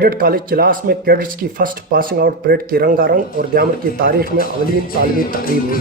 Cadet college Chilas में cadets की first passing out parade की रंगारंग और द्यामर की तारीख में अवलीन तालमी तकरीब हुई।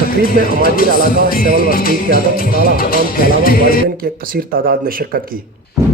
तकरीब में अमादीन इलाका, सिविल वस्ती क़यादत और आला हकाम के अलावा वालिदैन की एक कसीर तादाद ने शिरकत की।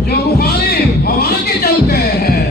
जो मुखालिफ हवा के चलते हैं,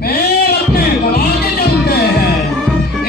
पैर अपने दबा के चलते हैं,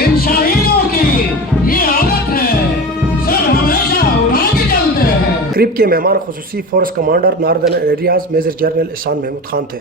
इन शाहीनों की ये आदत है, सर हमेशा उड़ा के चलते हैं। तकरीब के मेहमान खुसूसी force commander northern areas major general Ehsan Mahmood Khan थे।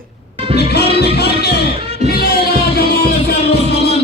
निखर निखर के मिलेगा जमाल सरोसमन,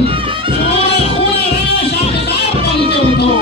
सोने खूने रंगे शाहसाब बनते उठो,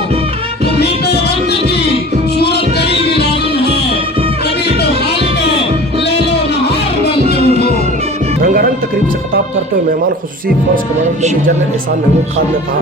तुम्हीं पे वक्त की सूरत करीबी लाज़िम है, तभी तो खालिक लैलो नहार बनते उठो। रंगारंग तकरीब से खिताब करते हुए मेहमान खुसूसी force commander major general Ehsan Mahmood Khan ने कहा,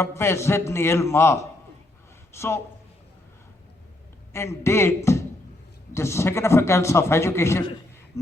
रब्बे ज़िदनी इल्मा। So, indeed, the significance of education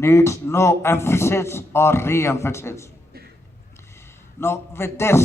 needs no emphasis or re-emphasis. Now, with this,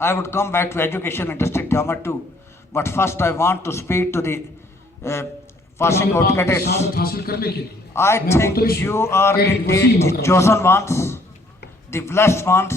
I would come back to education in District Jammu too, but first I want to speak to the passing out cadets. I think you are indeed the chosen ones, the blessed ones,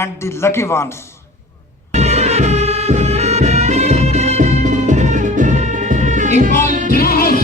and the lucky ones. Iqbal जनाब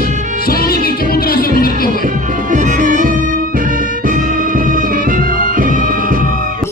सलामी की चबूतरे से गुजरते हुए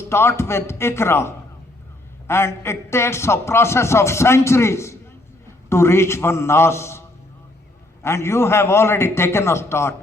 Start with Iqra, and it takes a process of centuries to reach one Nas, and you have already taken a start,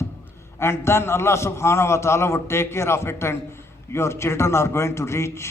and then Allah subhanahu wa ta'ala would take care of it, and your children are going to reach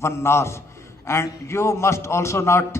one Nas, and you must also not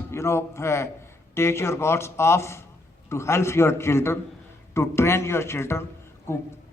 take your gods off to help your children, to train your children,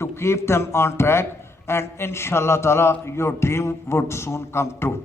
to keep them on track, and inshallah ta'ala your dream would soon come true.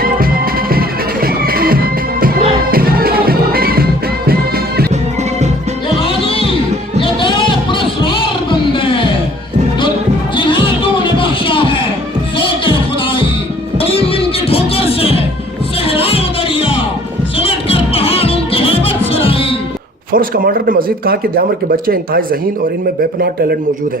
Force commander ने मजीद कहा कि द्यामर के बच्चे इंतहाई ज़हीन और इनमें बेपनाह talent मौजूद है।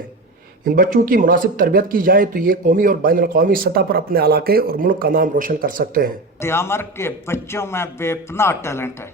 इन बच्चों की मुनासिब तरबियत की जाए तो ये कौमी और बैनुल-अक़वामी सतह पर अपने इलाके और मुल्क का नाम रोशन कर सकते हैं। द्यामर के बच्चों में बेपनाह टैलेंट है,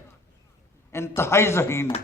इंतहाई ज़हीन है,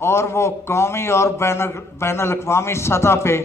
और वो कौमी और बैनुल-अक़वामी सतह पे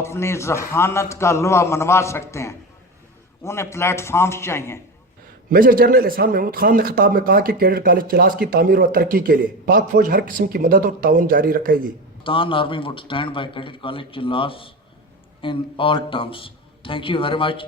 अपनी ज़हानत का लुआ मनवा सकते हैं। उन्हें प्लेटफॉर्म्स चाहिए। मेजर जनरल एहसान महमूद खान ने खिताब में कहा कि कैडेट कॉलेज चिलास की तामीर व तरक्की के लिए पाक फौज हर किस्म की मदद और ताउन जारी रखेगी। Pakistan Army would stand by Cadet College Chilas in all terms. Thank you very much.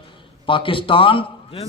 Pakistan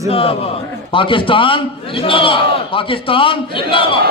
Zindabad. Pakistan Zindabad. Pakistan Zindabad.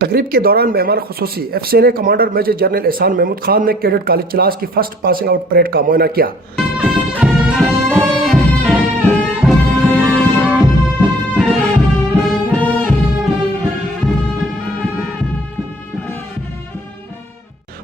तकरीब के दौरान मेहमान खुसूसी एफसीएनए commander major general Ehsan Mahmood Khan ने कैडेट कॉलेज चिलास की फर्स्ट पासिंग आउट परेड का मुआयना किया।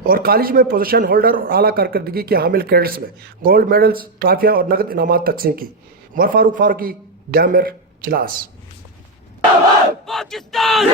और कॉलेज में पोजीशन होल्डर और आला कारकर्दगी के हामिल कैडेट्स में गोल्ड मेडल्स, ट्रॉफियां और नगद इनामात तकसीम की। उमर फारूक फारूकी, द्यामर, चिलास। पाकिस्तान!